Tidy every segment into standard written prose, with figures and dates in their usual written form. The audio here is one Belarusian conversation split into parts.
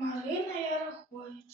Марына Ярахович.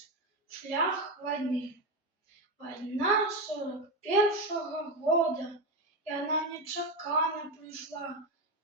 Шлях войны. Вайна 41-го года, яна нечакана прыйшла,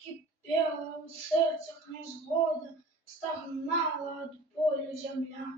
кіпела ў сэрцах нязгода, стагнала ад болю зямля.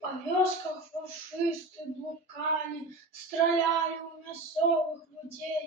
Па вёсках фашысты блукалі, стралялі ў мясцовых людзей,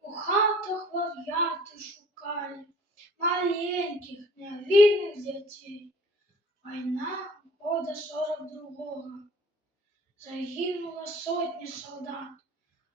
у хатах вар'яты шукалі маленькіх нявінных дзяцей. Вайна года 42-го. Загінула сотні салдат.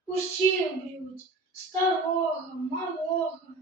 Усіх б'юць, старога, малога.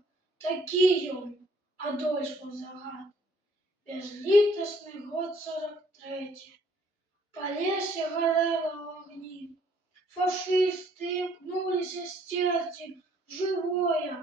Такі ён, Адольфаў загад. Бязлітасны год 43. Па лесе гарэла ў агні. Фашысты імкнуліся сцерці жывое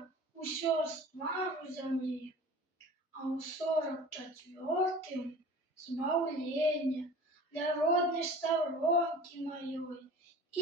усё з твару зямлі. А ў 44-м збаўленне для роднай старонкі маёй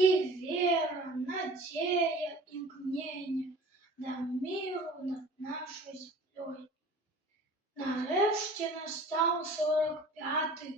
і вера, надзея, імкненне да міру над нашай зямлёй. Нарэшце настаў 45-й,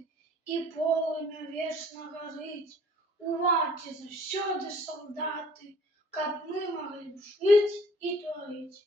і полымя вечна гарыць. У варце заўсёды салдаты, каб мы маглі б жыць і тварыць.